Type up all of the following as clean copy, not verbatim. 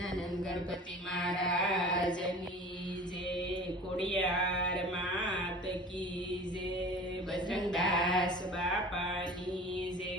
ગજાનન ગણપતિ મહારાજની જય, કોડિયાર માત કી જય, બજરંગદાસ બાપાની જય.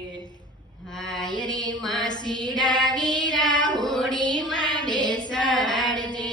હાય રે માસીડા વીરા હોડીમાં બેસાડજે,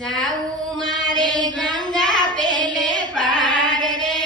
જાવું મારે ગંગા પેલે પાર રે.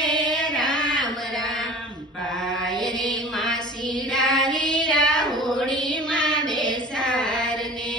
રામ રામ પાય રે માસીડા વીરા હોડીમાં બેસાડને,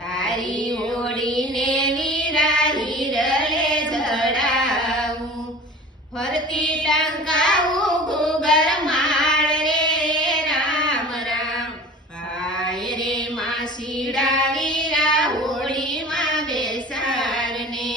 તારી હોડીને વીરા હિરલે જડાવું, ફરતી ટંકાવું ઘૂઘર માળ રે. રામ રામ પાય રે માસીડા વીરા હોડીમાં બેસાડને,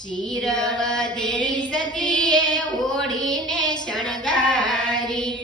શિર વધેલી સતીએ હોડીને શણગારી,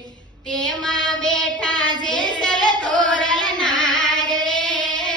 તેમાં બેઠા જેસલ તોરલ નાર રે.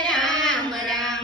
રામ રામ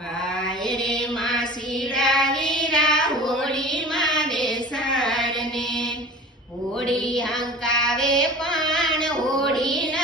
પાય રે માસીડા વીરા હોડીમાં બેસાડને, હોડી હંકાવે પણ હોડી ન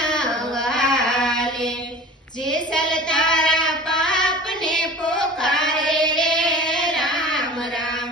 વાલે, જેસલ તારા પાપને પોકારે રે. રામ રામ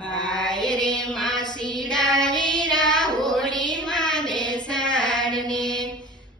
પાય રે માસીડા વીરા હોડીમાં બેસાડને,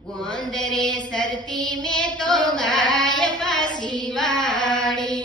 ગોંદરે સરતી મેં તો ગાય પાછી વાળી,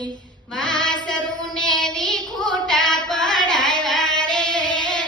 માસરુને વિખૂટા પડાવ્યા રે.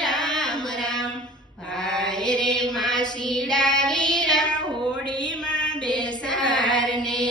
રામ રામ પાય રે માસીડા વીરા હોડીમાં બેસાડને,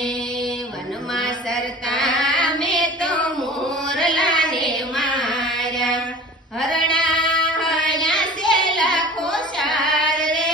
વનમાં સરતા મેં તો મોરલાને માર્યા, હરણા હળ્યા છે લાખો સાર રે.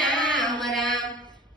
રામ રામ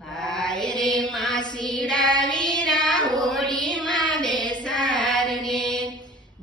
પાય રે માસીડા વીરા હોડીમાં બેસાડને,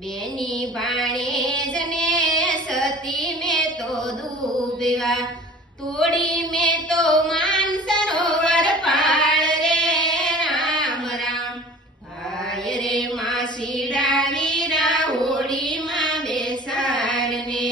બેની ભાણેજને સતી મેં તો ડૂબ્યા, તોડી મેં તો માન સરોવર પાળ રે. રામ રામ પાય રે માસીડા વીરા હોડીમાં બેસાડને,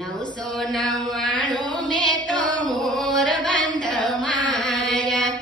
999 મેં તો મોર બંધ માર્યા,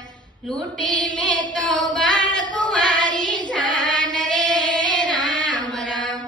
લૂંટી મેં તો બાળકુંવારી જાન રે. રામ રામ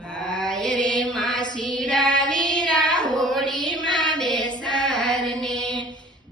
પાય રે માસીડા વીરા હોડીમાં બેસાડને,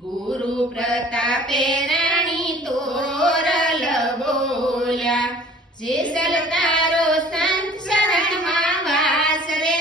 ગુરુ પ્રતાપે રાણી તોરલ બોલ્યા, જેસલ તારો સંત શરણમાં વાસ રે.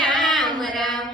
રામ રામ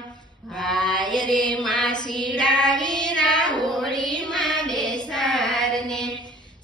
પાય રે માસીડા વીરા હોડીમાં બેસાડને,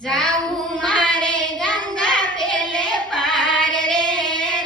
જાવું મારે ગંગા પેલે પાર રે.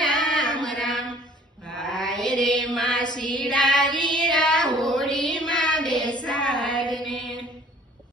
રામ રામ પાય રે માસીડા વીરા